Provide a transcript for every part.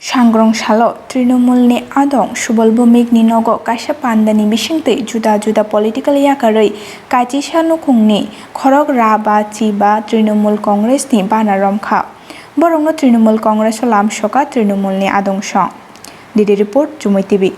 सांग्रंसालो तृणमूलनि आदं सुबलभूमिकनि नग कायसा पान्दानि बिसिंतै जुदा जुदा पलिटिकल याकारै कायथि सानुखुंनि खरग रा बा चि बा तृणमूल कांग्रेसनि बाना रमखा बरंनो तृणमूल कांग्रेस लामसका तृणमूलनि आदंश डिडि रिपोर्ट जुमै टीवी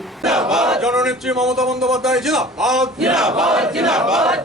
জননেত্রী মমতা বন্দ্যোপাধ্যায় জিন্দাবাদ জিন্দাবাদ জিন্দাবাদ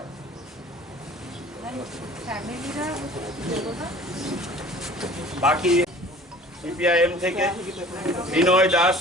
বাকি সিপিআইএম থেকে বিনয় দাস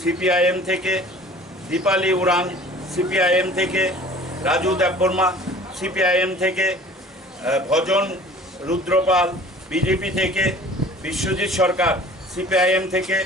সিপিআইএম থেকে দীপালি উড়ান সিপিআইএম থেকে রাজু দেববর্মা সিপিআইএম থেকে ভজন রুদ্রপাল বিজেপি থেকে বিশ্বজিৎ সরকার সিপিআইএম থেকে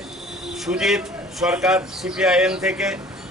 সুজিত সরকার সিপিআইএম থেকে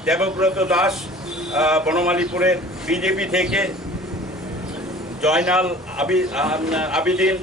দেবব্রত দাস বনমালীপুরের বিজেপি থেকে জয়নাল আবিদিন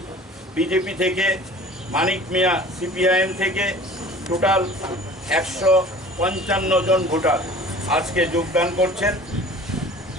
বিজেপি থেকে মানিক মিয়া সিপিআইএম থেকে টোটাল 155 জন ভোটার আজকে যোগদান করছেন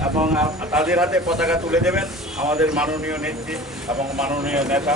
এবং তাদের হাতে পতাকা তুলে দেবেন আমাদের মাননীয় নেত্রী এবং মাননীয় নেতা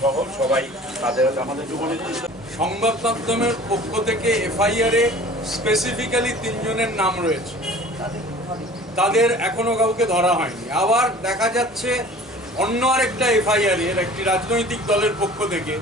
সহ সবাই তাদের হাতে আমাদের যুবনেত্রী। সংবাদ মাধ্যমের পক্ষ থেকে এফআইআরে স্পেসিফিক্যালি 3 জনের নাম রয়েছে, তাদের এখনো কাউকে ধরা হয়নি। আবার দেখা যাচ্ছে অন্য আরেকটা এফআইআর এর একটি রাজনৈতিক দলের পক্ষ থেকে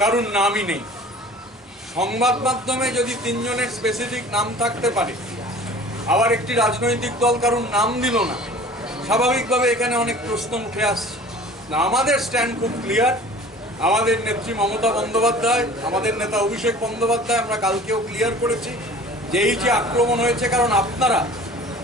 কারোর নামই নেই। সংবাদ মাধ্যমে যদি 3 জনের স্পেসিফিক নাম থাকতে পারে, আবার একটি রাজনৈতিক দল কারোর নাম দিল না, স্বাভাবিকভাবে এখানে অনেক প্রশ্ন উঠে আসছে। না, আমাদের স্ট্যান্ড খুব ক্লিয়ার। আমাদের নেত্রী মমতা বন্দ্যোপাধ্যায়, আমাদের নেতা অভিষেক বন্দ্যোপাধ্যায়, আমরা কালকেও ক্লিয়ার করেছি যে এই যে আক্রমণ হয়েছে, কারণ আপনারা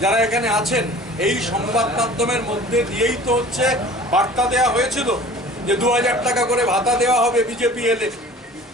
যারা এখানে আছেন এই সংবাদ মাধ্যমের মধ্যে দিয়েই তো হচ্ছে বার্তা দেওয়া হয়েছিল যে 2000 টাকা করে ভাতা দেওয়া হবে বিজেপি এলে,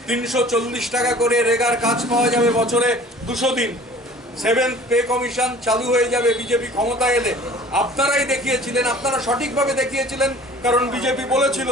340 টাকা করে রেগার কাজ পাওয়া যাবে বছরে 200 দিন, 7th পে কমিশন চালু হয়ে যাবে বিজেপি ক্ষমতা এলে। আপনারাই দেখিয়েছিলেন, আপনারা সঠিকভাবে দেখিয়েছিলেন, কারণ বিজেপি বলেছিল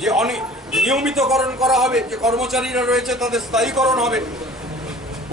যে অনেক নিয়মিতকরণ করা হবে, যে কর্মচারীরা রয়েছে তাদের স্থায়ীকরণ হবে,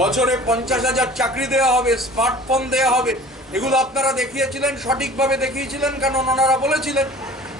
বছরে 50,000 চাকরি দেওয়া হবে, স্মার্টফোন দেওয়া হবে। এগুলো আপনারা দেখিয়েছিলেন, সঠিকভাবে দেখিয়েছিলেন, কারণ ওনারা বলেছিলেন।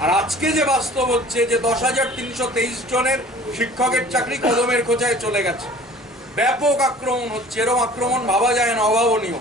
আর আজকে যে বাস্তব হচ্ছে যে 10,323 জনের শিক্ষকের চাকরি কদমের খোঁচায় চলে গেছে, ব্যাপক আক্রমণ হচ্ছে। এরকম আক্রমণ ভাবা যায় না, অভাবনীয়।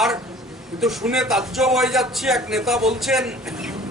আর কিন্তু শুনে তাজ্জব হয়ে যাচ্ছে, এক নেতা বলছেন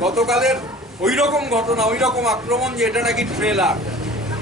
গতকালের ওই রকম ঘটনা, ওই রকম আক্রমণ, যে এটা নাকি ট্রেলার।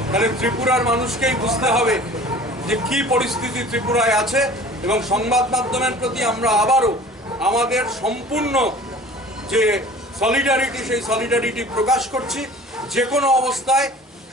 তাহলে ত্রিপুরার মানুষকেই বুঝতে হবে যে কি পরিস্থিতি ত্রিপুরায় আছে। এবং সংবাদ মাধ্যমের প্রতি আমরা আবারও আমাদের সম্পূর্ণ যে সলিডারিটি, সেই সলিডারিটি প্রকাশ করছি। যে কোনো অবস্থায়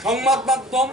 সংবাদ মাধ্যম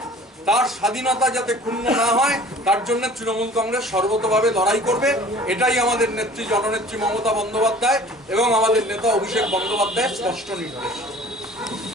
তার স্বাধীনতা যাতে ক্ষুণ্ণ না হয়, তার জন্য তৃণমূল কংগ্রেস সর্বতভাবে লড়াই করবে। এটাই আমাদের নেত্রী জননেত্রী মমতা বন্দ্যোপাধ্যায় এবং আমাদের নেতা অভিষেক বন্দ্যোপাধ্যায়ের স্পষ্ট নির্দেশ।